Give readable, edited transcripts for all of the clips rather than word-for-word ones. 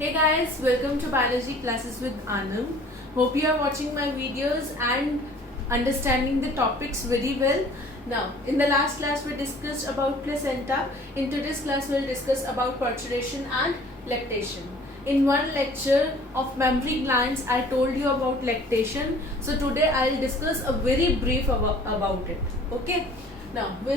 Hey guys, welcome to Biology Classes with Anand. Hope you are watching my videos and understanding the topics very well. Now, in the last class we discussed about placenta. In today's class we will discuss about parturition and lactation. In one lecture of mammary glands, I told you about lactation. So today I will discuss a very brief about it. Okay. Now, we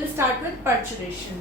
will start with parturition.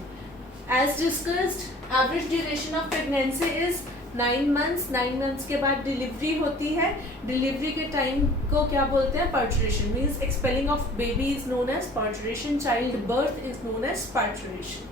As discussed, average duration of pregnancy is 9 months. 9 months के बाद delivery होती है. Delivery के time को क्या बोलते हैं? Parturition. Means expelling of baby is known as parturition. Child birth is known as parturition.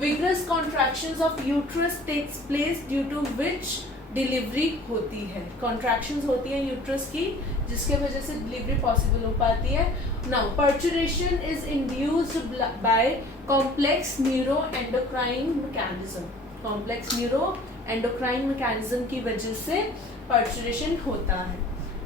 Vigorous contractions of uterus takes place due to which delivery होती है. कॉन्ट्रैक्शंस होती है यूट्रस की जिसके वजह से डिलीवरी पॉसिबल हो पाती है. Now parturition is induced by complex neuro endocrine mechanism. Complex neuro endocrine mechanism की वजह से पार्चुरेशन होता है.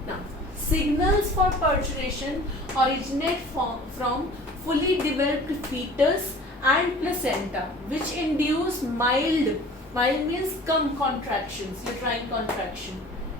Now signals for parturition originate from fully developed fetus and placenta which induce mild means come contractions, uterine contraction.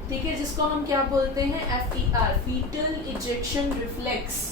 ठीक है, जिसको हम क्या बोलते हैं? FER, fetal ejection reflex.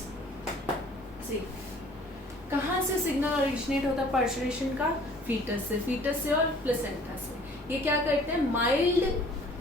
कहाँ से सिग्नल ओरिजिनेट होता है पार्चुरेशन का? फीटस से और प्लेसेंटा से. ये क्या करते हैं? माइल्ड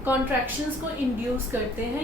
कॉन्ट्रैक्शंस को इंड्यूस करते हैं,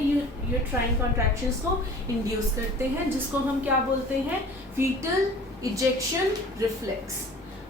यूट्राइन कॉन्ट्रैक्शंस को इंड्यूस करते हैं, जिसको हम क्या बोलते हैं? Fetal ejection reflex.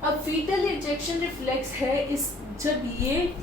अब फीटल इजेक्शन रिफ्लेक्स है, इस जब ये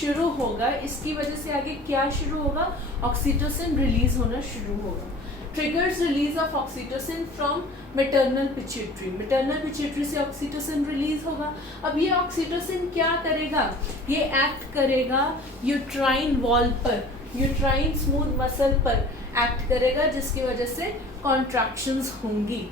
शुरू होगा, इसकी वजह से आगे क्या शुरू होगा? ऑक्सीटोसिन रिलीज होना शुरू होगा. Triggers release of oxytocin from maternal pituitary. Maternal pituitary से ऑक्सीटोसिन रिलीज होगा. अब ये ऑक्सीटोसिन क्या करेगा? ये एक्ट करेगा यूट्राइन वॉल पर, यूट्राइन स्मूथ मसल पर एक्ट करेगा, जिसकी वजह से कॉन्ट्रैक्शंस होंगी.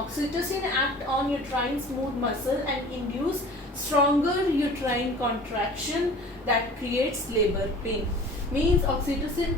Oxytocin act on uterine smooth muscle and induce stronger uterine contraction that creates labor pain. Means oxytocin,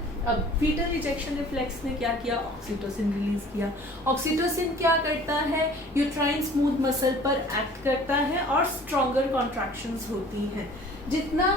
fetal ejection reflex ने क्या किया? ऑक्सीटोसिन रिलीज किया. ऑक्सीटोसिन क्या करता है? यूट्राइन स्मूथ मसल पर एक्ट करता है और स्ट्रॉन्गर कॉन्ट्रैक्शंस होती हैं. जितना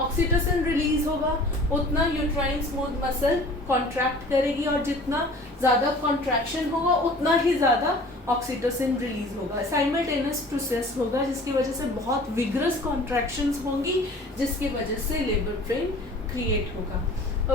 ऑक्सीटोसिन रिलीज होगा उतना यूट्राइन स्मूथ मसल कॉन्ट्रैक्ट करेगी, और जितना ज़्यादा कॉन्ट्रैक्शन होगा उतना ही ज़्यादा ऑक्सीटोसिन रिलीज होगा. साइमल्टेनियस प्रोसेस होगा, जिसकी वजह से बहुत विग्रस कॉन्ट्रैक्शंस होंगी, जिसकी वजह से लेबर पेन क्रिएट होगा.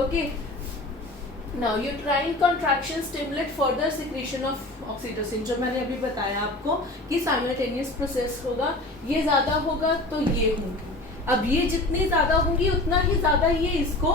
Okay, now uterine contraction stimulate further secretion of oxytocin. जो मैंने अभी बताया आपको कि साइमल्टेनियस प्रोसेस होगा, ये ज़्यादा होगा तो ये होंगी. अब ये जितनी ज़्यादा होंगी उतना ही ज़्यादा ये इसको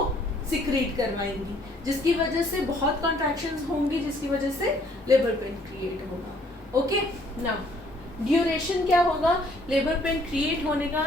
सिक्रीट करवाएंगी, जिसकी वजह से बहुत कॉन्ट्रैक्शंस होंगी, जिसकी वजह से लेबर पेन क्रिएट होगा. ओके, नाउ ड्यूरेशन क्या होगा लेबर पेन क्रिएट होने का?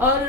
और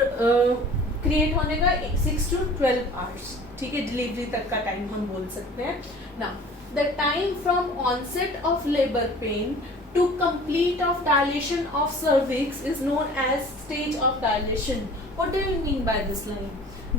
क्रिएट होने का 6 to 12 आवर्स. ठीक है, डिलीवरी तक का टाइम हम बोल सकते हैं. Now the time from onset of labour pain to complete of dilation of cervix is known as stage of dilation. What do you mean by this line?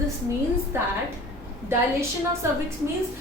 This means that dilation of cervix means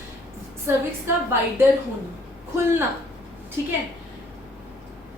cervix का wider होना, खुलना. ठीक है,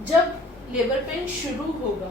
जब labour pain शुरू होगा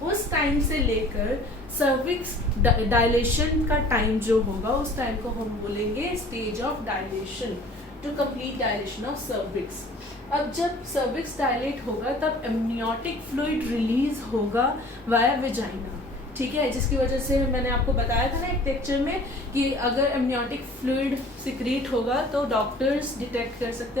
उस time से लेकर सर्विक्स डायलेशन का टाइम जो होगा उस टाइम को हम बोलेंगे stage of dilation, to complete dilation of cervix. अब जब सर्विक्स डायलेट होगा तब एमनियोटिक फ्लूइड रिलीज होगा वाया विजाइना. ठीक है, जिसकी वजह से मैंने आपको बताया था ना एक लेक्चर में कि अगर एमनियोटिक फ्लूइड सिक्रीट होगा तो डॉक्टर्स डिटेक्ट कर सकते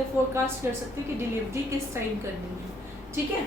हैं, फोरकास्ट कर सकते हैं कि डिलीवरी किस टाइम करनी है. ठीक है,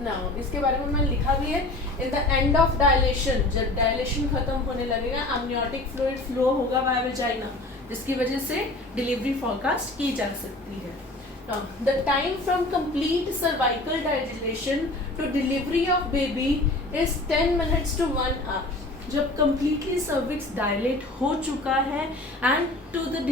नाउ इसके बारे में मैंने लिखा भी है. In the end of dilation, जब डायलेशन खत्म होने लगेगा, एमनियोटिक फ्लूइड फ्लो होगा वाया विजाइना, जिसकी वजह से डिलीवरी फोरकास्ट की जा सकती है. Now, the time from complete cervical dilation to delivery of baby is 10 minutes to 1 hour. जब completely cervix dilate हो चुका है and to the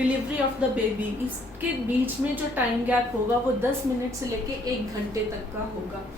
delivery of the baby, इसके बीच में जो टाइम गैप होगा वो 10 मिनट से लेके 1 घंटे तक का होगा.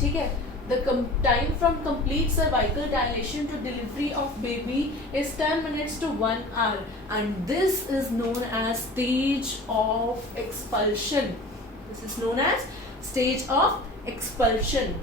ठीक है, the time from complete cervical dilation to delivery of baby is 10 minutes to 1 hour, and this is known as stage of expulsion. This is known as stage of expulsion.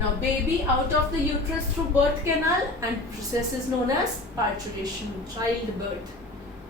Now baby out of the uterus through birth canal and process is known as parturition, childbirth.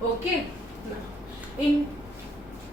Okay. Now in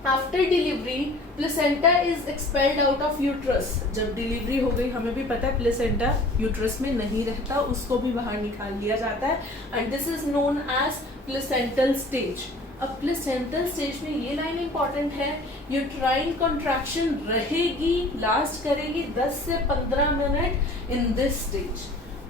after delivery placenta is expelled out of uterus. जब delivery हो गई, हमें भी पता है placenta uterus में नहीं रहता, उसको भी बाहर निकाल लिया जाता है, and this is known as placental stage. अब प्लेसेंटल स्टेज में ये लाइन इंपॉर्टेंट है, यूट्राइन कॉन्ट्रैक्शन रहेगी, लास्ट करेगी 10 से 15 minute in this stage.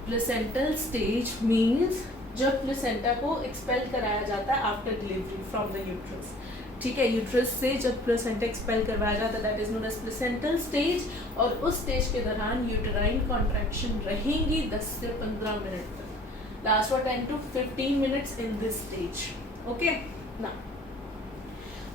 Placental stage means जब प्लेसेंटा को एक्सपेल कराया जाता है after delivery from the uterus. ठीक है, यूट्रस से जब प्लेसेंटा एक्सपेल करवाया जाता है that is known as placental stage. और उस स्टेज के दौरान यूट्राइन कॉन्ट्रैक्शन रहेंगी 10 से 15 मिनट तक, last for 10 to 15 minutes in this stage. Okay. Now,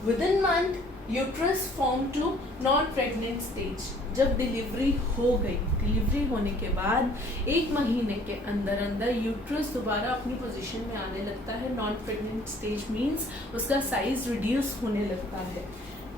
within month, uterus form to non-pregnant stage. जब डिलीवरी हो गई, डिलीवरी होने के बाद 1 महीने के अंदर अंदर यूट्रस दोबारा अपनी पोजीशन में आने लगता है. नॉन प्रेग्नेंट स्टेज मीन्स उसका साइज रिड्यूस होने लगता है.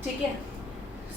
ठीक है,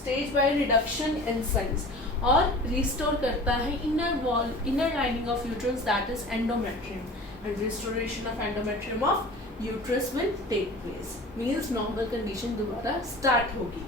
stage by reduction in size, और रिस्टोर करता है inner wall, inner lining of uterus that is endometrium, and restoration of endometrium of uterus will take place, means normal condition दोबारा स्टार्ट होगी.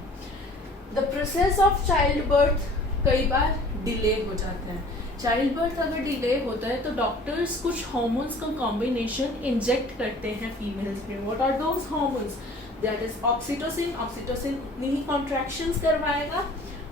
The process of child birth कई बार delay हो जाता है. चाइल्ड बर्थ अगर डिले होता है तो डॉक्टर्स कुछ हार्मोन्स का कॉम्बिनेशन इंजेक्ट करते हैं फीमेल्स में. What are those hormones? That is oxytocin. Oxytocin उतनी ही कॉन्ट्रैक्शंस करवाएगा.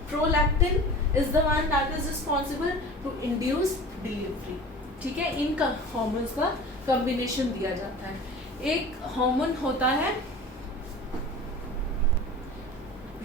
Prolactin is the one that is responsible to induce delivery. ठीक है, इन हार्मोन्स का कॉम्बिनेशन दिया जाता है. एक हार्मोन होता है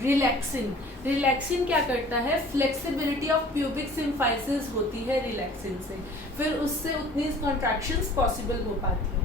रिलैक्सिन. रिलैक्सिन क्या करता है? फ्लेक्सिबिलिटी ऑफ प्यूबिक सिम्फाइसिस होती है रिलैक्सिन से, फिर उससे उतनी कॉन्ट्रैक्शंस पॉसिबल हो पाती हैं.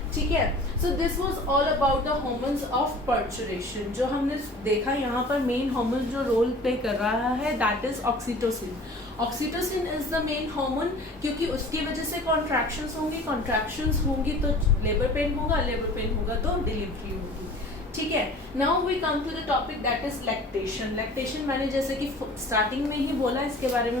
ठीक है, so this was all about the hormones of parturition. जो हमने देखा यहाँ पर मेन हार्मोन जो रोल प्ले कर रहा है that is oxytocin. Oxytocin is the main hormone, क्योंकि उसकी वजह से कॉन्ट्रैक्शंस होंगी, कॉन्ट्रैक्शंस होंगी तो लेबर पेन होगा, लेबर पेन होगा तो डिलीवरी होगी. ठीक है, now we come to the topic that is lactation. Lactation मैंने जैसे कि स्टार्टिंग में ही बोला, इसके बारे में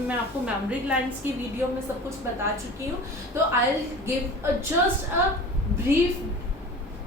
मैं आपको मेमोरी ग्लैंड्स की वीडियो में सब कुछ बता चुकी हूँ, तो I will give just a brief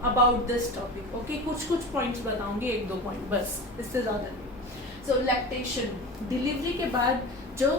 about this topic. Okay, कुछ पॉइंट्स बताऊंगी, 1-2 पॉइंट बस, इससे ज़्यादा नहीं. सो लैक्टेशन, डिलीवरी के बाद जो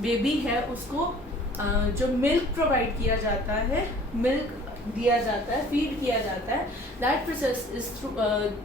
बेबी है उसको जो मिल्क प्रोवाइड किया जाता है, मिल्क दिया जाता है, फीड किया जाता है, दैट प्रोसेस इज थ्रू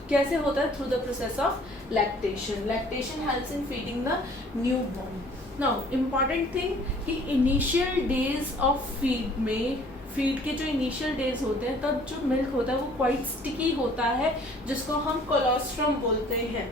कैसे होता है? Through the process of lactation. Lactation helps in feeding the new born. Now important thing कि इनिशियल डेज ऑफ फीड में, फीड के जो इनिशियल डेज होते हैं तब जो मिल्क होता है वो क्वाइट स्टिकी होता है, जिसको हम कोलोस्ट्रम बोलते हैं.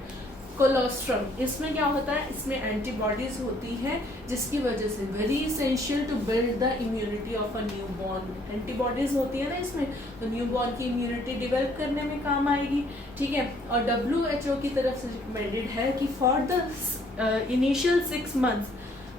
कोलोस्ट्रम, इसमें क्या होता है? इसमें एंटीबॉडीज होती हैं, जिसकी वजह से very essential to build the immunity of a new born. Antibodies होती है ना इसमें, तो न्यू बॉर्न की इम्यूनिटी डेवलप करने में काम आएगी. ठीक है, और WHO की तरफ से रिकमेंडेड है कि for the initial 6 months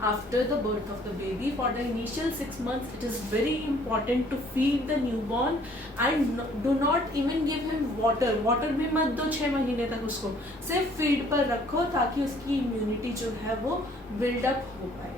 after the birth of the baby, for the initial 6 months it is very important to feed the newborn and do not even give him water भी मत दो 6 महीने तक, उसको सिर्फ फीड पर रखो ताकि उसकी इम्यूनिटी जो है वो बिल्डअप हो पाए.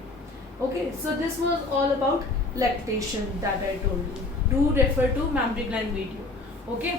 Okay, so this was all about lactation that I told you. Do refer to mammary gland video. Okay,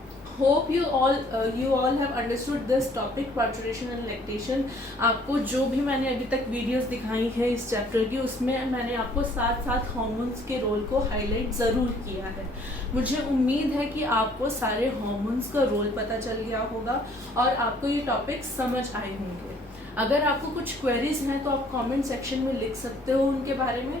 hope you all have understood this topic, parturition and lactation. आपको जो भी मैंने अभी तक वीडियोस दिखाई हैं इस चैप्टर की, उसमें मैंने आपको साथ साथ हार्मोन्स के रोल को हाईलाइट ज़रूर किया है. मुझे उम्मीद है कि आपको सारे हार्मोन्स का रोल पता चल गया होगा और आपको ये टॉपिक समझ आए होंगे. अगर आपको कुछ क्वेरीज हैं तो आप कमेंट सेक्शन में लिख सकते हो उनके बारे में,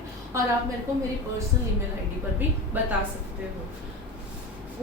और आप मेरे को मेरी पर्सनल ईमेल आईडी पर भी बता सकते हो.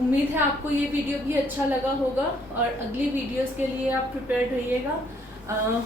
उम्मीद है आपको ये वीडियो भी अच्छा लगा होगा, और अगली वीडियोस के लिए आप प्रिपेयर्ड रहिएगा.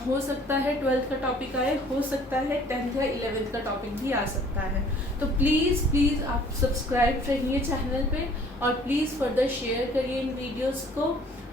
हो सकता है 12th का टॉपिक आए, हो सकता है 10th या 11th का टॉपिक भी आ सकता है. तो प्लीज़ आप सब्सक्राइब रहिए चैनल पे, और प्लीज़ फर्दर शेयर करिए इन वीडियोस को,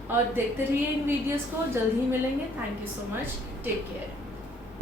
और देखते रहिए इन वीडियोस को. जल्द ही मिलेंगे. Thank you so much. Take care.